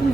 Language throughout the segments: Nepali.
आज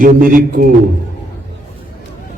यो मिरिकको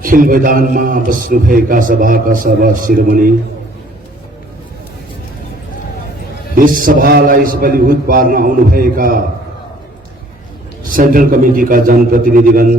खेल मैदानमा बस्नुभएका सभाका सभा शिरोमणि, यस सभालाई सफलीभूत पार्न आउनुभएका सेन्ट्रल कमिटीका जनप्रतिनिधिगण,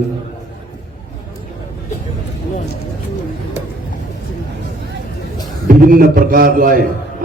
विभिन्न प्रकारलाई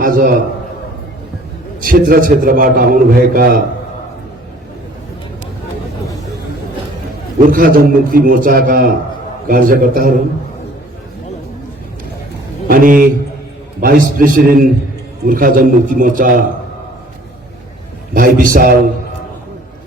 आज क्षेत्र क्षेत्रबाट आउनुभएका गोर्खा जनमुक्ति मोर्चाका कार्यकर्ताहरू अनि भाइस प्रेसिडेन्ट गोर्खा जनमुक्ति मोर्चा भाइ विशाल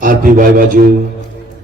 आरपी बाइबाज्यू,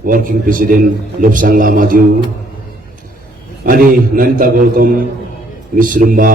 वर्किङ प्रेसिडेन्ट लोप्साङ लामाज्यू अनि ननिता गौतम मिस रुम्बा,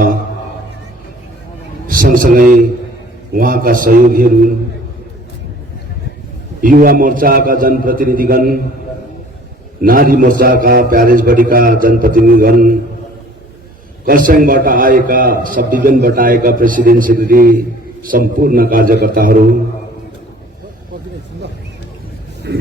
सँगसँगै उहाँका सहयोगीहरू, युवा मोर्चाका जनप्रतिनिधिगण, नारी मोर्चाका प्यारेजबडीका जनप्रतिनिधिगण, खरसाङबाट आएका सब डिभिजनबाट आएका प्रेसिडेन्ट सेक्रेटरी, सम्पूर्ण कार्यकर्ताहरू,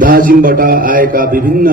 दार्जिलिङबाट आएका विभिन्न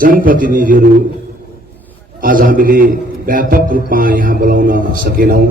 जनप्रतिनिधिहरू, आज हामीले व्यापक रूपमा यहाँ बोलाउन सकेनौं।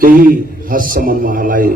केही हदसम्म उहाँलाई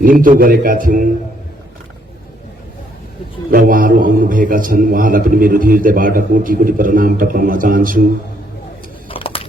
निम्तो गरेका थियौं र उहाँहरू आउनुभएका छन्। उहाँलाई पनि मेरो हृदयबाट कोटी कोटी प्रणाम टक्राउन चाहन्छु।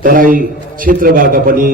तराई क्षेत्रबाट पनि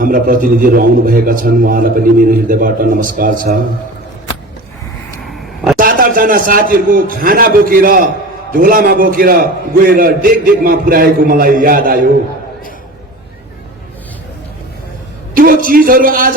हाम्रा प्रतिनिधिहरू आउनुभएका छन्, उहाँलाई पनि मेरो हृदयबाट नमस्कार छ। 7-8 जना साथीहरूको खाना बोकेर झोलामा बोकेर गएर डेकमा पुर्याएको मलाई याद आयो। त्यो चीजहरू आज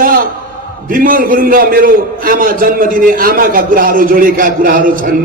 विमल गुरुङ र मेरो आमा जन्म दिने आमाका कुराहरू जोडेका कुराहरू छन्।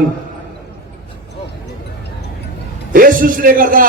यसुसले गर्दा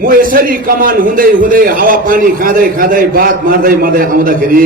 म यसरी कमान हुँदै हुँदै हावापानी खाँदै खाँदै बात मार्दै मार्दै आउँदाखेरि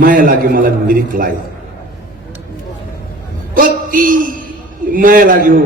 माया लाग्यो मलाई मिरिकलाई। कति माया लाग्यो,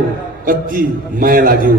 कति माया लाग्यो।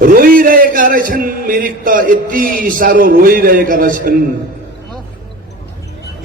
रोइरहेका रहेछन् मिरिक त, यति साह्रो रोइरहेका रहेछन्,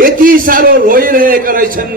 यति साह्रो रोइरहेका रहेछन्।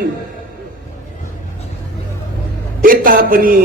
यता पनि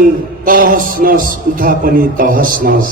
तहस नहस, उता पनि तहस नहस।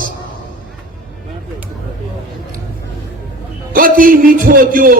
कति मिठो त्यो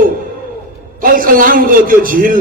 कलकलाउँदो त्यो झिल,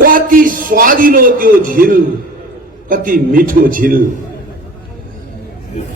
कति स्वादिलो त्यो झिल, कति मिठो झिल।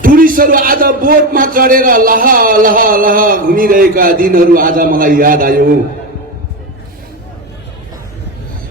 टुरिस्टहरू आज बोटमा चढेर लह लह लह घुमिरहेका दिनहरू आज मलाई याद आयो।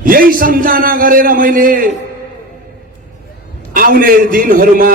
यही सम्झना गरेर मैले आउने दिनहरूमा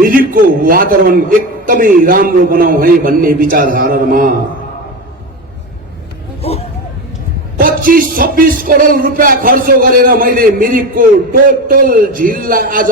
मिरिकको वातावरण एकदमै राम्रो बनाऊ है भन्ने विचारधारामा 25-26 करोड रुपियाँ खर्च गरेर मैले मिरिकको टोटल झिललाई आज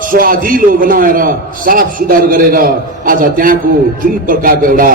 स्वादिलो बनाएर साफ सुधार गरेर आज त्यहाँको जुन प्रकारको एउटा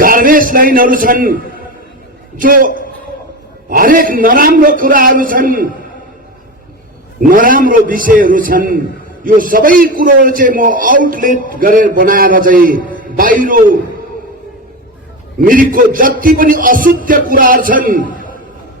गार्बेज लाइनहरू छन्, जो हरेक नराम्रो कुराहरू छन्, नराम्रो विषयहरू छन्, यो सबै कुरोहरू चाहिँ म आउटलेट गरेर बनाएर चाहिँ बाहिर मिरिकको जति पनि अशुद्ध कुराहरू छन्,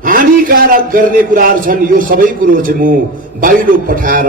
हानिकारक गर्ने कुराहरू छन्, यो सबै कुरो चाहिँ म बाहिर पठाएर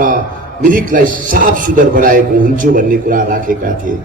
मिरिकलाई साफ सुधार बनाएको हुन्छु भन्ने कुरा राखेका थिए।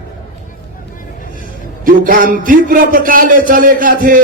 त्यो काम तीव्र प्रकारले चलेका थिए,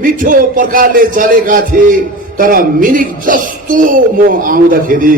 मिठो प्रकारले चलेका थिए। तर मिरिक जस्तो म आउँदाखेरि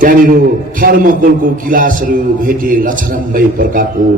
त्यहाँनिर थर्मोकोलको गिलासहरू भेटे, लछरम्बै प्रकारको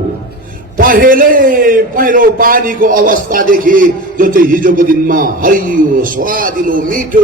पहिलो पानीको अवस्था देखे, जो चाहिँ हिजोको दिनमा हरियो स्वादिलो मिठो,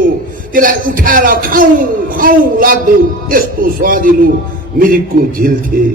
त्यसलाई उठाएर खाऊ खाऊ लाग्दो यस्तो स्वादिलो मिरिकको झिल थिए।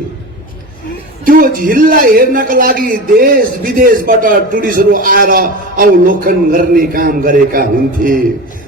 त्यो झिललाई हेर्नका लागि देश विदेशबाट टुरिस्टहरू आएर अवलोकन गर्ने काम गरेका हुन्थे।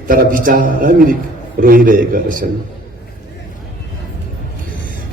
तर बिचारा मिरिक रोइरहेका रहेछन्,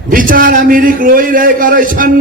बिचारा मिरिक रोइरहेका रहेछन्।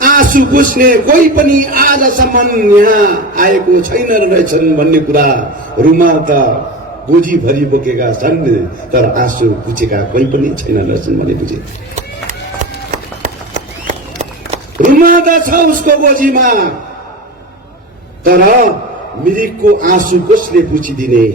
आँसु पुस्ने कोही पनि आजसम्म यहाँ आएको छैन रहेछन् भन्ने कुरा रुमाल त गोजीभरि बोकेका छन् तर आँसु पुछेका कोही पनि छैन रहेछन् भनेपछि रुमाल त छ उसको गोजीमा तर मिरिकको आँसु कसले पुछिदिने।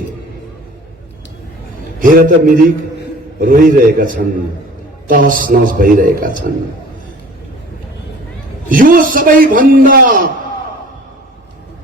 हेर त मिरिक रोइरहेका छन्, तहस नहस भइरहेका छन्। यो सबैभन्दा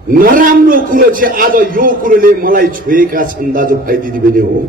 नराम्रो कुरो चाहिँ आज यो कुरोले मलाई छोएका छन् दाजुभाइ दिदीबहिनी हो।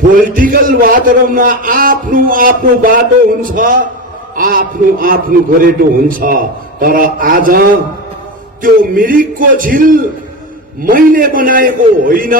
पोलिटिकल वातावरणमा आफ्नो आफ्नो बाटो हुन्छ, आफ्नो आफ्नो गोरेटो हुन्छ, तर आज त्यो मिरिकको झिल मैले बनाएको होइन,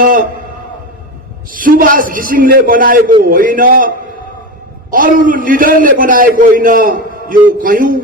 सुभाष घिसिङले बनाएको होइन, अरू लिडरले बनाएको होइन, यो कयौं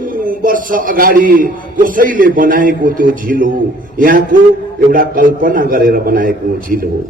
वर्ष अगाडि कसैले बनाएको त्यो झिल हो। यहाँको एउटा कल्पना गरेर बनाएको झिल हो।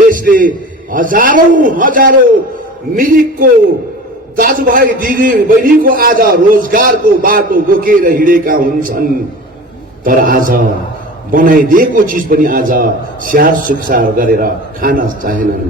यसले हजारौं हजारौं मिरिकको दाजुभाइ दिदी बहिनीको आज रोजगारको बाटो बोकेर हिँडेका हुन्छन्, तर आज बनाइदिएको चिज पनि आज स्याहार सुसार गरेर खान चाहेनन्।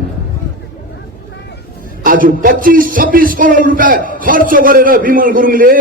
आज 25-26 करोड रुपियाँ खर्च गरेर विमल गुरुङले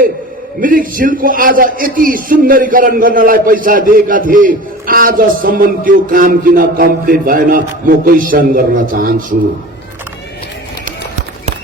मिरिक झिलको आज यति सुन्दरीकरण गर्नलाई पैसा दिएका थिए। आजसम्म त्यो काम किन कम्प्लिट भएन म क्वेसन गर्न चाहन्छु,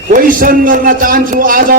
क्वेसन गर्न चाहन्छु। आज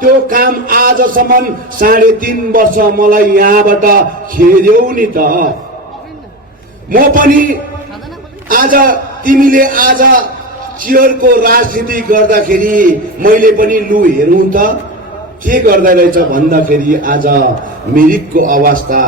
त्यो काम आजसम्म 3.5 वर्ष मलाई यहाँबाट खेद्यौ नि त। म पनि आज तिमीले आज चियरको राजनीति गर्दाखेरि मैले पनि लु हेरौँ त के गर्दै रहेछ भन्दाखेरि आज मिरिकको अवस्था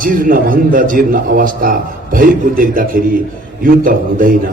जीर्ण भन्दा जीर्ण अवस्था भएको देख्दाखेरि यो त हुँदैन,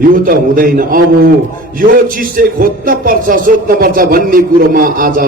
यो त हुँदैन। अब यो चिज चाहिँ खोज्न पर्छ, सोध्न पर्छ भन्ने कुरोमा आज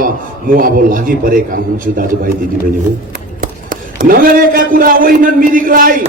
म अब लागि परेका हुन्छु दाजुभाइ दिदीबहिनी हो। नगरेका कुरा होइनन् मिरिकलाई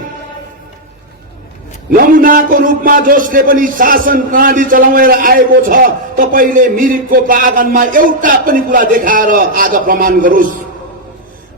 नमुनाको रूपमा जसले पनि शासन प्रणाली चलाएर आएको छ। तपाईले मिरिकको प्राङ्गणमा एउटा पनि कुरा देखाएर आज प्रमाण गरोस्।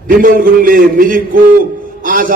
विमल गुरुङले मिरिकको आज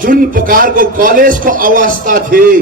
जुन प्रकारको कलेजको अवस्था थिए,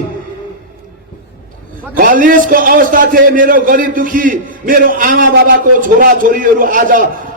कलेजको अवस्था थिए, मेरो गरिब दुखी मेरो आमा बाबाको छोरा छोरीहरू आज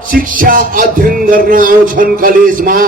शिक्षा अध्ययन गर्न आउँछन् कलेजमा।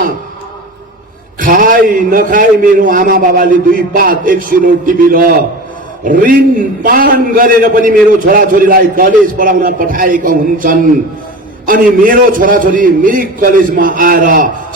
खाई नखाई मेरो आमा बाबाले 2 पात 1 सिलो टिपिल ऋण पान गरेर पनि मेरो छोराछोरीलाई कलेज पढाउन पठाएका हुन्छन्। अनि मेरो छोराछोरी मिरिक कलेजमा आएर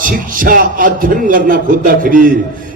शिक्षा अध्ययन गर्न खोज्दाखेरि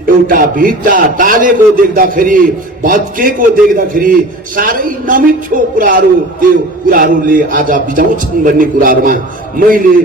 एउटा भित्ता टालेको देख्दाखेरि, भत्केको देख्दाखेरि साह्रै नमिठो कुराहरू त्यो कुराहरूले आज बिजाउँछन् भन्ने कुराहरूमा मैले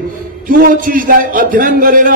त्यो चिजलाई अध्ययन गरेर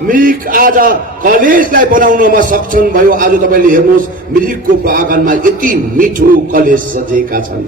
मिरिक आज कलेजलाई बनाउनमा सक्षम भयो। आज तपाईले हेर्नुहोस् मिरिकको प्राङ्गणमा यति मिठो कलेज सजेका छन्।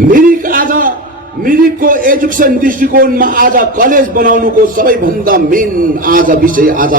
मिरिक आज मिरिकको एजुकेसन दृष्टिकोणमा आज कलेज बनाउनुको सबैभन्दा मेन आज विषय आज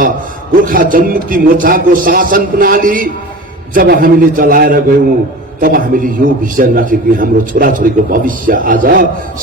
गोर्खा जनमुक्ति मोर्चाको शासन प्रणाली जब हामीले चलाएर गयौं तब हामीले यो भिजन राख्यौं कि हाम्रो छोराछोरीको भविष्य आज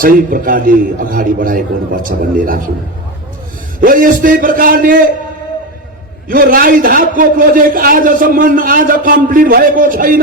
सही प्रकारले अगाडि बढाएको हुनुपर्छ भन्ने राख्यौं। र यस्तै प्रकारले यो राईधापको प्रोजेक्ट आजसम्म आज कम्प्लिट भएको छैन।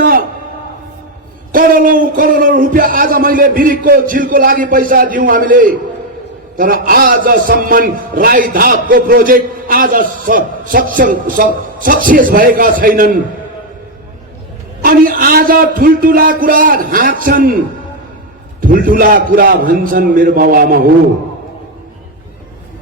करोडौं रुपियाँ आज मैले मिरिकको झिलको लागि पैसा दियौं हामीले, तर आजसम्म राईधापको प्रोजेक्ट आज सक्सेस भएका छैनन्। अनि आज ठुल्ठुला कुरा हाँक्छन्, ठुल्ठुला कुरा भन्छन् मेरो बाबुआमा हो।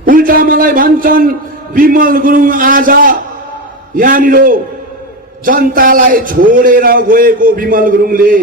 उल्टा मलाई भन्छन् विमल गुरुङ आज यहाँनिर जनतालाई छोडेर गएको विमल गुरुङले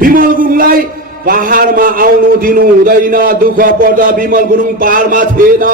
विमल गुरुङलाई पहाडमा आउनु दिनु हुँदैन, दुःख पर्दा विमल गुरुङ पहाडमा थिएन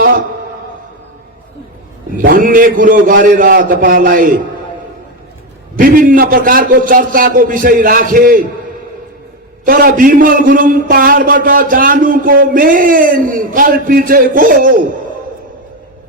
भन्ने कुरो गरेर तपाईलाई विभिन्न प्रकारको चर्चाको विषय राखे। तर विमल गुरुङ पहाडबाट जानुको मेन कल्पित चाहिँ को हो,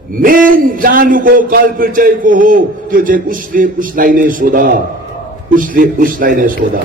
मेन जानुको कल्पित चाहिँ को हो, त्यो चाहिँ उसले उसलाई नै सोध, उसले उसलाई नै सोध।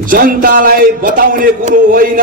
जनतालाई बताउने कुरो होइन,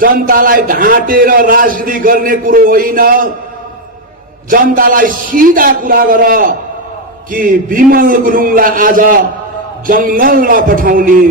जनतालाई ढाँटेर राजनीति गर्ने कुरो होइन, जनतालाई सिधा कुरा गर कि विमल गुरुङलाई आज जंगलमा पठाउने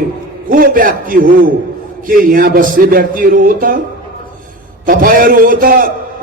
को व्यक्ति हो? के यहाँ बस्ने व्यक्तिहरू हो त? तपाईहरू हो त?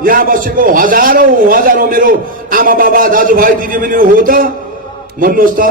यहाँ बसेको हजारौं मेरो आमा बाबा दाजुभाइ दिदीबहिनी हो त? भन्नुहोस् त।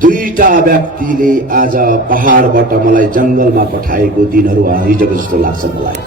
दुईटा व्यक्तिले आज पहाडबाट मलाई जंगलमा पठाएको दिनहरू हिजोको जस्तो लाग्छ मलाई।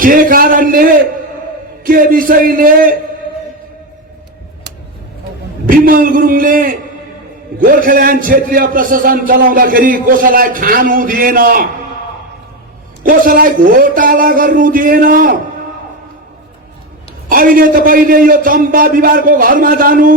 के कारणले, के विषयले विमल गुरुङले गोर्खाल्यान्ड क्षेत्रीय प्रशासन चलाउँदाखेरि कसैलाई खानु दिएन, कसैलाई घोटाला गर्नु दिएन। अहिले तपाईले यो चम्पा बिबारको घरमा जानु,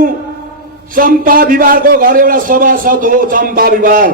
चम्पा बिबारको घर एउटा सभासद हो चम्पा बिबार।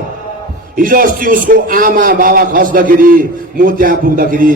हिजो अस्ति उसको आमा बाबा खस्दाखेरि म त्यहाँ पुग्दाखेरि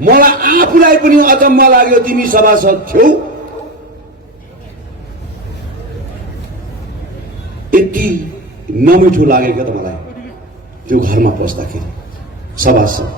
मलाई आफूलाई पनि अचम्म लाग्यो, तिमी सभासद थियौ? यति नमिठो लाग्यो क्या त मलाई त्यो घरमा पस्दाखेरि सभासद।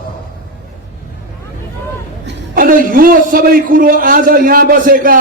अनि यो सबै कुरो आज यहाँ बसेका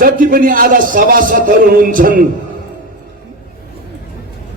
जति पनि आज सभासदहरू हुन्छन्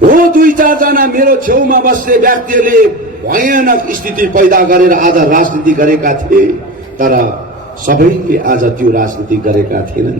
हो, दुई चार जना मेरो छेउमा बस्ने व्यक्तिले भयानक स्थिति पैदा गरेर आज राजनीति गरेका थिए, तर सबैले आज त्यो राजनीति गरेका थिएनन्,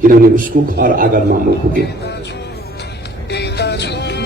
किनभने उसको घर आँगनमा म पुगे।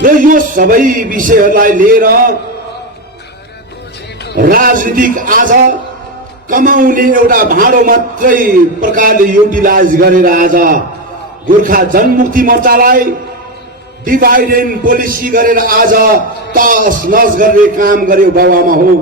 र यो सबै विषयहरूलाई लिएर राजनीतिक आज कमाउने एउटा भाँडो मात्रै प्रकारले युटिलाइज गरेर आज गोर्खा जनमुक्ति मोर्चालाई डिभाइड एन्ड पोलिसी गरेर आज तस नस गर्ने काम गर्यो बाबामा हो।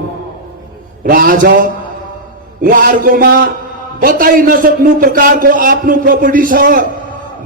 र आज उहाँहरुकोमा बताइ नसक्नु प्रकारको आफ्नो प्रपर्टी छ,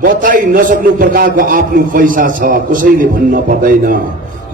बताइ नसक्नु प्रकारको आफ्नो पैसा छ, कसैले भन्न पर्दैन,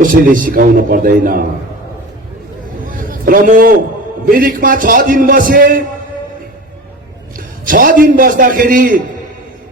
कसैले सिकाउन पर्दैन। र म मिरिकमा 6 दिन बसे। 6 दिन बस्दाखेरि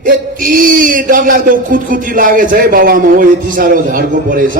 यति डरलाग्दो कुतकुती लागेछ है बाबामा हो, यति साह्रो झड्को परेछ।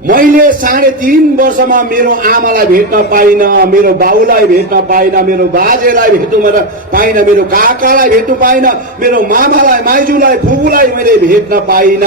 मैले 3.5 वर्षमा मेरो आमालाई भेट्न पाइन, मेरो बाउलाई भेट्न पाइन, मेरो बाजेलाई भेट्न पाइन, मेरो काकालाई भेट्न पाइन, मेरो मामालाई, माइजूलाई, फुपूलाई मैले भेट्न पाइन।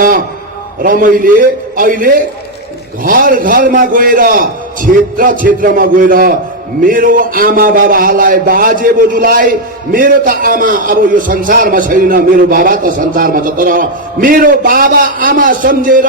र मैले अहिले घर घरमा गएर, क्षेत्र क्षेत्रमा गएर मेरो आमा बाबालाई, बाजे बोजूलाई, मेरो त आमा अब यो संसारमा छैन, मेरो बाबा त संसारमा छ, तर मेरो बाबा आमा सम्झेर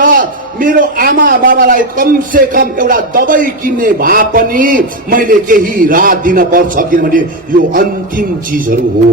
मेरो आमा बाबालाई कम से कम एउटा दबाई किन्ने भए पनि मैले केही रात दिन पर्छ, किनभने यो अन्तिम चीजहरू हो।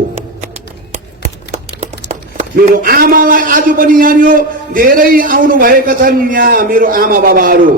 मेरो आमालाई आज पनि यहाँ धेरै आउनु भएका छन्, यहाँ मेरो आमा बाबाहरू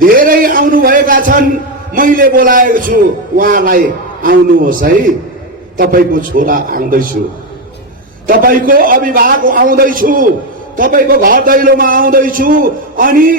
धेरै आउनु भएका छन्। मैले बोलाएको छु उहाँलाई, आउनुहोस् है, तपाईको छोरा आउँदैछु, तपाईको अभिभावक आउँदैछु, तपाईको घर दैलोमा आउँदैछु। अनि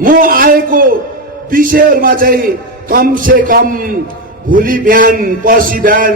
म आएको विषयहरूमा चाहिँ कम से कम भोलि बिहान पर्सि बिहान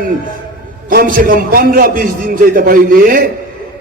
कम से कम 15-20 दिन चाहिँ तपाईले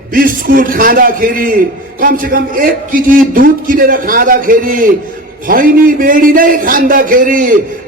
बिस्कुट खाँदाखेरि, कम से कम 1 केजी दूध किनेर खाँदाखेरि, खैनी बेडी नै खाँदाखेरि,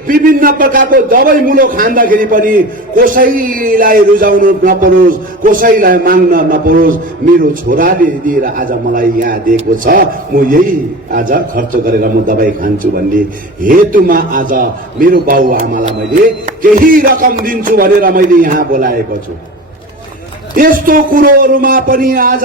विभिन्न प्रकारको दबाई मुलो खाँदाखेरि पनि कसैलाई रुझाउनु नपरोस्, कसैलाई माग्न नपरोस्। मेरो छोराले दिएर आज मलाई यहाँ दिएको छ, म यही आज खर्च गरेर म दबाई खान्छु भन्ने हेतुमा आज मेरो बाउ आमालाई मैले केही रकम दिन्छु भनेर मैले यहाँ बोलाएको छु। यस्तो कुरोहरूमा पनि आज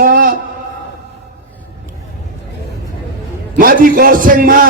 माथि खरसाङमा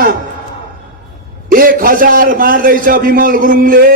1000 मार्दैछ विमल गुरुङले।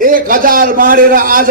1000 मारेर आज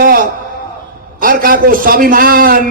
अर्काको स्वाभिमान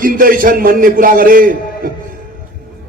किन्दैछन् भन्ने कुरा गरे।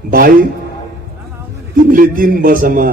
भाइ, तिमीले 3 वर्षमा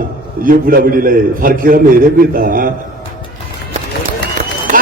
यो बुढाबुढीलाई फर्केर हेरेको त?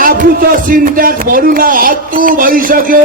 आफू त सिन्ट्याक्स भर्नुलाई हत्तु भइसक्यो,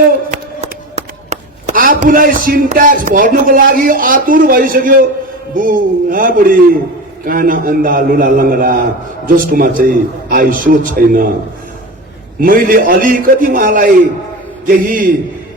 आफूलाई सिन्ट्याक्स भर्नुको लागि आतुर भइसक्यो। बुढाबुढी काना अन्धा लुला लङ्गडा जसकोमा चाहिँ आय सोच छैन। मैले अलिकति उहाँलाई केही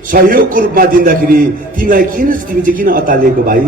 सहयोगको रूपमा दिँदाखेरि तिमीलाई तिमी चाहिँ किन अतालिएको भाइ?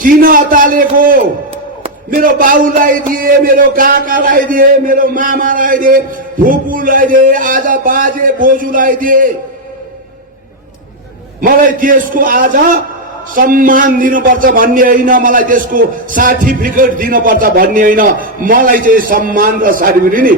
किन अतालिएको? मेरो बाउलाई दिए, मेरो काकालाई दिए, मेरो मामालाई दिए, फुपूलाई दिए, आज बाजे बोजूलाई दिए। मलाई देशको आज सम्मान दिनुपर्छ भन्ने होइन, मलाई त्यसको सर्टिफिकेट दिनुपर्छ भन्ने होइन, मलाई चाहिँ सम्मान र सर्टिफिकेट नि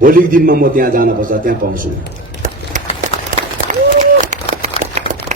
भोलिको दिनमा म त्यहाँ जानुपर्छ, त्यहाँ पाउँछु,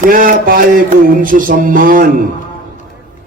त्यहाँ पाएको हुन्छु सम्मान।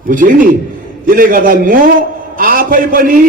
बुझ्यो नि? त्यसले गर्दा म आफै पनि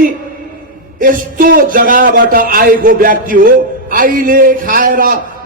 यस्तो जग्गाबाट आएको व्यक्ति हो। अहिले खाएर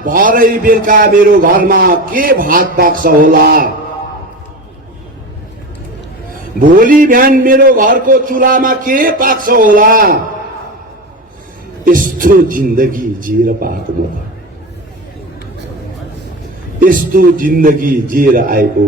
भरै बेलुका मेरो घरमा के भात पाक्छ होला, भोलि बिहान मेरो घरको चुलामा के पाक्छ होला, यस्तो जिन्दगी जिएर पाएको म त, यस्तो जिन्दगी जिएर आएको।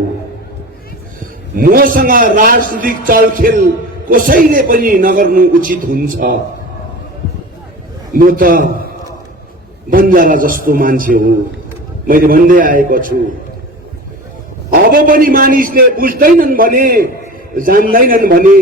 मसँग राजनीतिक चलखेल कसैले पनि नगर्नु उचित हुन्छ। म त बन्जारा जस्तो मान्छे हो, मैले भन्दै आएको छु। अब पनि मानिसले बुझ्दैनन् भने, जान्दैनन् भने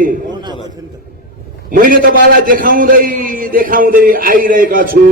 मैले तपाईलाई देखाउँदै देखाउँदै आइरहेका छु।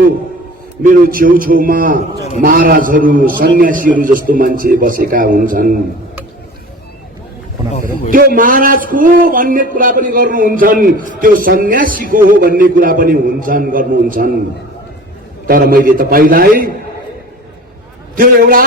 मेरो छेउछेउमा महाराजहरू, सन्यासीहरू जस्तो मान्छे बसेका हुन्छन्। त्यो महाराजको भन्ने कुरा पनि गर्नुहुन्छन्, त्यो सन्यासीको हो भन्ने कुरा पनि गर्नुहुन्छन्। तर मैले तपाईलाई त्यो एउटा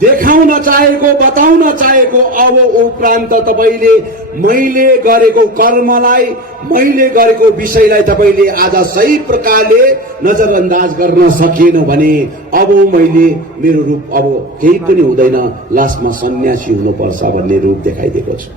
देखाउन चाहेको, बताउन चाहेको। अब उपरान्त तपाईले मैले गरेको कर्मलाई, मैले गरेको विषयलाई तपाईले आज सही प्रकारले नजरअन्दाज गर्न सकेन भने अब मैले मेरो रूप अब केही पनि हुँदैन, लास्टमा सन्यासी हुनुपर्छ भन्ने रूप देखाइदिएको छु।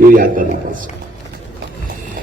यो याद गर्नुपर्छ।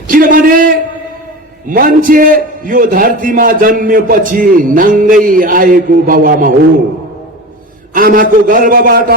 किनभने मान्छे यो धरतीमा जन्मेपछि नाङ्गै आएको बाबुआमा हो। आमाको गर्भबाट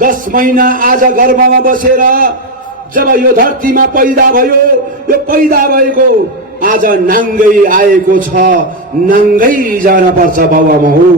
10 महिना आज गर्भमा बसेर जब यो धरतीमा पैदा भयो, यो पैदा भएको आज नाङ्गै आएको छ, नाङ्गै जान पर्छ बाबुआमा हो।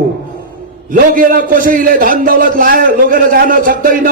लोगेर कसैले धन दौलत लायो, लोगेर जान सक्दैन।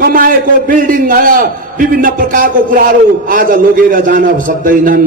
कमाएको बिल्डिङ आयो, विभिन्न प्रकारको कुराहरू आज लोगेर जान सक्दैनन्,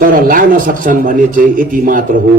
तर लान सक्छन् भने चाहिँ यति मात्र हो।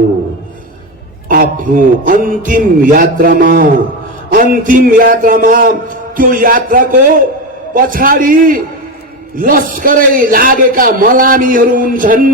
आफ्नो अन्तिम यात्रामा त्यो यात्राको पछाडि लस्करै लागेका मलामीहरू हुन्छन्।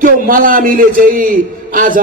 त्यो मलामीले चाहिँ आज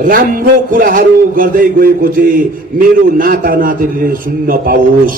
राम्रो कुराहरू गर्दै गएको चाहिँ मेरो नाता नातिले सुन्न पाओस्,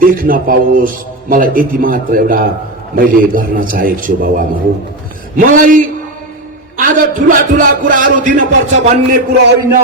देख्न पाओस्। मलाई यति मात्र एउटा मैले गर्न चाहेको छु बाबुआमा हो। मलाई आज ठुला ठुला कुराहरू दिनुपर्छ भन्ने कुरा होइन,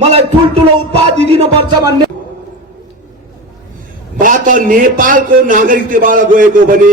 मलाई ठुल्ठुलो उपाधि दिनुपर्छ भन्ने बात। नेपालको नागरिकताबाट गएको भने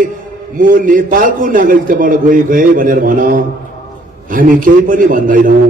म नेपालको नागरिकताबाट गए भनेर भन, हामी केही पनि भन्दैनौँ।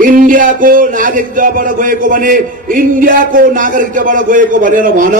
इन्डियाको नागरिकताबाट गएको भने इन्डियाको नागरिकताबाट गएको भनेर भन।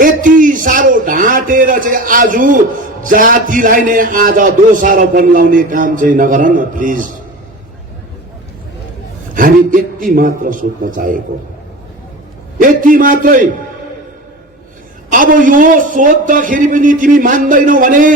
यति साह्रो ढाँटेर चाहिँ आज जातिलाई नै आज दोषारोपण लाउने काम चाहिँ नगर न प्लिज। हामी यति मात्र सोध्न चाहेको, यति मात्रै। अब यो सोध्दाखेरि पनि तिमी मान्दैनौ भने,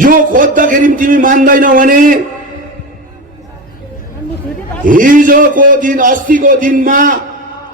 यो खोज्दाखेरि पनि तिमी मान्दैनौ भने, हिजोको दिन, अस्तिको दिनमा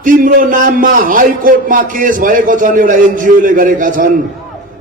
तिम्रो नाममा हाइकोर्टमा केस भएको छन्, एउटा एनजिओले गरेका छन्,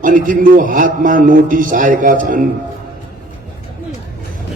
अनि तिम्रो हातमा नोटिस आएका छन्।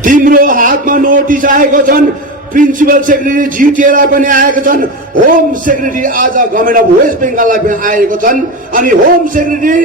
तिम्रो हातमा नोटिस आएको छन्। प्रिन्सिपल सेक्रेटरी जिटिएलाई पनि आएका छन्। होम सेक्रेटरी आज गभर्मेन्ट अफ वेस्ट बेङ्गाललाई पनि आएको छन्, अनि home secretary,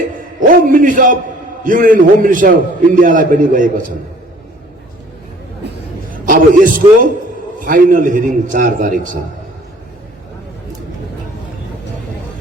home minister of union home minister of इन्डियालाई पनि गएको छन्। अब यसको फाइनल हियरिङ 4 तारिक छ।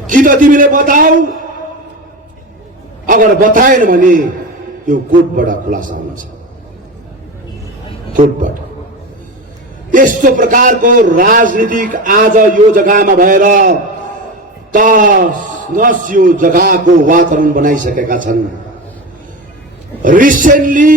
कि त तिमीले बताऊ, अगर बताएन भने यो कोर्टबाट खुलासा हुन्छ। कोर्टबाट यस्तो प्रकारको राजनीतिक आज यो जग्गामा भएर तस यो जग्गाको वातावरण बनाइसकेका छन्। रिसेन्टली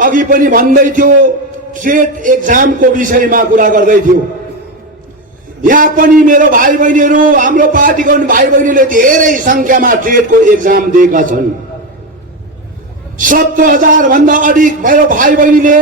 अघि पनि भन्दै थियो, ट्रेड एक्जामको विषयमा कुरा गर्दै थियो। यहाँ पनि मेरो भाइ बहिनीहरू, हाम्रो पार्टीको भाइ बहिनीले धेरै संख्यामा ट्रेडको एक्जाम दिएका छन्। 17,000 भन्दा अधिक मेरो भाइ बहिनीले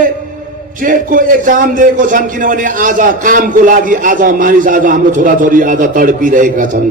ट्रेडको एक्जाम दिएको छन्। किनभने आज कामको लागि आज मानिस, आज हाम्रो छोराछोरी आज तडपिरहेका छन्।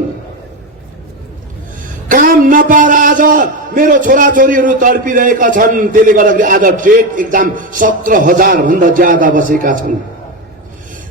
काम नपाएर आज मेरो छोराछोरीहरू तडपिरहेका छन्। त्यसले गर्दाखेरि आज ट्रेड एक्जाम 17,000 भन्दा ज्यादा बसेका छन्।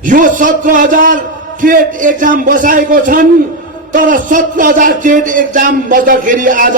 यो 17,000 ट्रेड एक्जाम बसाएको छन्। तर 17,000 ट्रेड एक्जाम बस्दाखेरि आज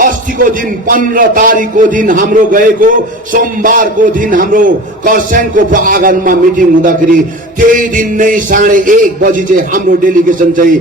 अस्तिको दिन 15 तारिकको दिन हाम्रो गएको सोमबारको दिन हाम्रो खरसाङको आँगनमा मिटिङ हुँदाखेरि त्यही दिन नै 1:30 बजी चाहिँ हाम्रो डेलिगेसन चाहिँ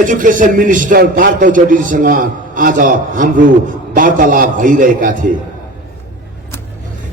एजुकेसन मिनिस्टर पार्थ चौधरीसँग आज हाम्रो वार्तालाप भइरहेका थिए।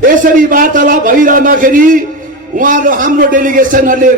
यसरी वार्तालाप भइरहँदाखेरि उहाँहरू हाम्रो डेलिगेसनहरूले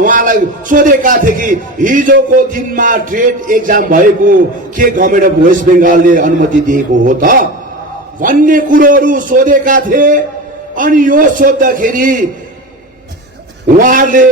उहाँलाई सोधेका थिए कि हिजोको दिनमा ट्रेड एक्जाम भएको के गभर्मेन्ट अफ वेस्ट बेंगालले अनुमति दिएको हो त भन्ने कुरोहरू सोधेका थिए। अनि यो सोध्दाखेरि उहाँहरूले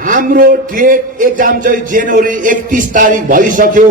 हाम्रो ट्रेड एक्जाम चाहिँ जनवरी 31 तारिक भइसक्यो।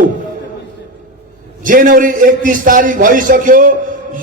जनवरी 31 तारिक भइसक्यो।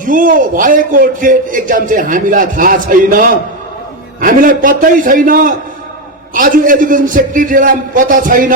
यो भएको ट्रेड एक्जाम चाहिँ हामीलाई थाहा छैन, हामीलाई पत्तै छैन। आज एजुकेसन सेक्रेटरीलाई पत्ता छैन,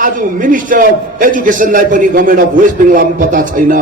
आज मिनिस्टर अफ एजुकेसनलाई पनि गभर्मेन्ट अफ वेस्ट बेंगालमा पत्ता छैन।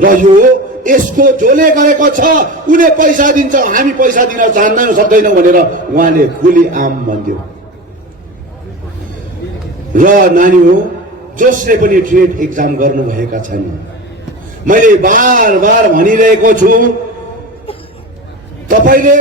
र यो यसको जसले गरेको छ उले पैसा दिन्छ, हामी पैसा दिन चाहँदैनौँ सक्दैनौँ भनेर उहाँले खुली आम भन्थ्यो। र नानी हो जसले पनि ट्रेड एक्जाम गर्नुभएका छन्, मैले बार बार भनिरहेको छु, तपाईले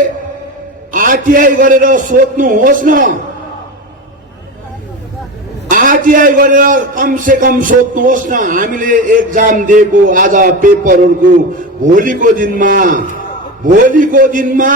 आरटीआई गरेर सोध्नुहोस् न। आरटीआई गरेर कम से कम सोध्नुहोस् न। हामीले एक्जाम दिएको आज पेपरहरूको भोलिको दिनमा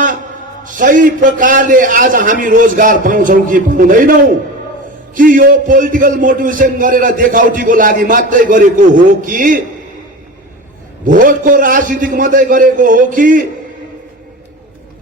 सही प्रकारले आज हामी रोजगार पाउँछौँ कि पाउँदैनौँ, कि यो पोलिटिकल मोटिभेसन गरेर देखाउटीको लागि मात्रै गरेको हो कि भोटको राजनीतिक मात्रै गरेको हो कि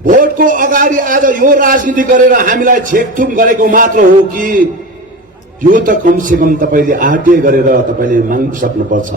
भोटको अगाडि आज यो राजनीति गरेर हामीलाई छेकथुम गरेको मात्र हो कि यो त कम से कम तपाईले आरटीआई गरेर तपाईले माग्नु सक्नुपर्छ।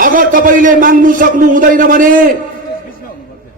अगर तपाईले माग्नु सक्नु हुँदैन भने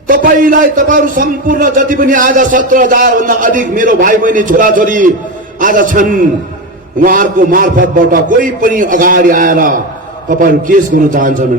तपाईहरु सम्पूर्ण जति पनि आज 17,000 भन्दा अधिक मेरो भाइ बहिनी छोराछोरी आज छन्, उहाँहरूको मार्फतबाट कोही पनि अगाडि आएर तपाईहरु केस गर्न चाहन्छन् भने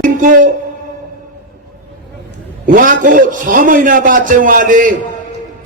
उहाँको 6 महिना बाद चाहिँ उहाँले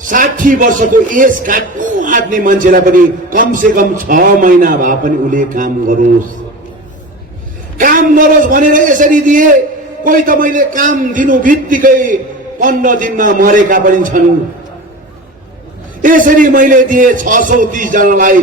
60 वर्षको एज काट्ने मान्छेलाई पनि कम से कम 6 महिना भए पनि उले काम गरोस् भनेर यसरी दिए। कोही त मैले काम दिनु बित्तिकै 15 दिनमा मरेका पनि छन्। यसरी मैले दिए 630 जनालाई।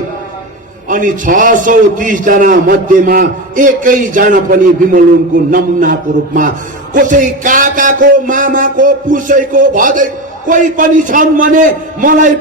अनि 630 जना मध्येमा एकैजना पनि विमलुनको नमुनाको रूपमा कसै काकाको, मामाको, पुसैको, भदै कोही पनि छन् भने मलाई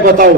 बताऊ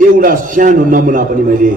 एउटा सानो नमुना पनि मैले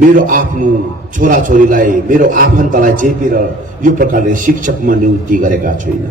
मेरो आफ्नो छोराछोरीलाई, मेरो आफन्तलाई चेपेर यो प्रकारले शिक्षकमा नियुक्ति गरेका छैन।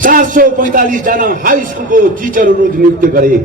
445 जना हाई स्कुलको टिचरहरू नियुक्त गरे,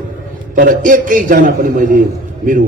तर एकैजना पनि मैले मेरो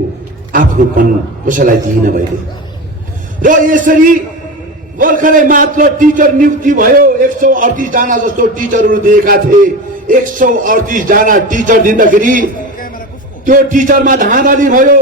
आफ्नोपन कसैलाई दिइन मैले। र यसरी भर्खरै मात्र टिचर नियुक्ति भयो। 138 जना जस्तो टिचरहरू दिएका थिए। 138 जना टिचर दिँदाखेरि त्यो टिचरमा धाँधली भयो।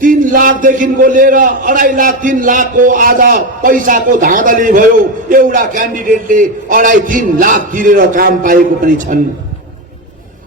3 लाखदेखिको लिएर 2.5 लाख 3 लाखको आज पैसाको धाँधली भयो। एउटा क्यान्डिडेटले 2.5-3 लाख तिरेर काम पाएको पनि छन्।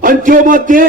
अनि त्यो मध्ये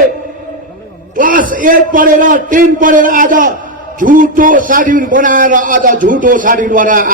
क्लास 8 पढेर 10 पढेर आज झुटो सर्टिफिकेट बनाएर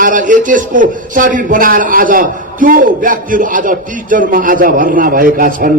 आएर एचएस को सर्टिफिकेट बनाएर आज त्यो व्यक्तिहरू आज टिचरमा आज भर्ना भएका छन्।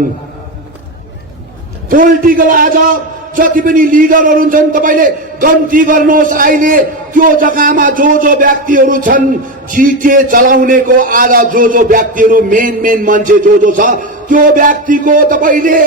पोलिटिकल आज जति पनि लिडरहरू हुन्छन् तपाईले गन्ती गर्नुहोस्। अहिले त्यो जग्गामा जो व्यक्तिहरू छन् जिटिए चलाउनेको आज जो व्यक्तिहरू मेन मान्छे जो छ त्यो व्यक्तिको तपाईले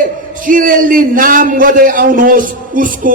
सिरियली नाम गर्दै आउनुहोस्। उसको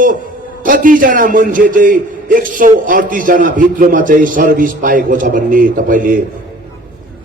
कति जना मान्छे चाहिँ 138 जना भित्रमा चाहिँ सर्भिस पाएको छ भन्ने तपाईले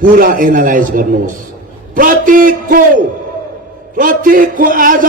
पूरा एनालाइज गर्नुहोस्। प्रत्येकको आज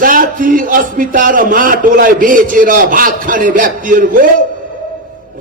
जाति अस्मिता र माटोलाई बेचेर भात खाने व्यक्तिहरूको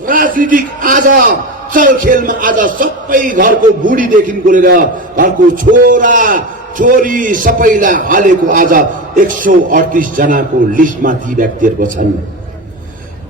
राजनीतिक आज चलखेलमा आज सबै घरको बुढीदेखिको लिएर घरको छोरा छोरी सबैलाई हालेको आज 138 जनाको लिस्टमा ती व्यक्तिहरूको छन्।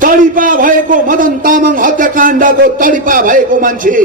तडिपा भएको मदन तामाङ हत्याकाण्डको तडिपा भएको मान्छे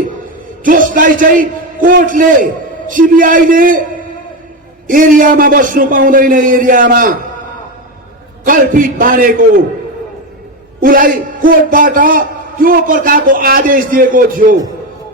जसलाई चाहिँ कोर्टले सीबीआईले एरियामा बस्नु पाउँदैन, एरियामा कल्पित मानेको उलाई कोर्टबाट त्यो प्रकारको आदेश दिएको थियो।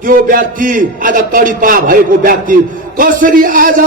त्यो व्यक्ति आज तडिपा भएको व्यक्ति कसरी आज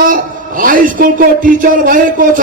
हाई स्कुलको टिचर भएको छ,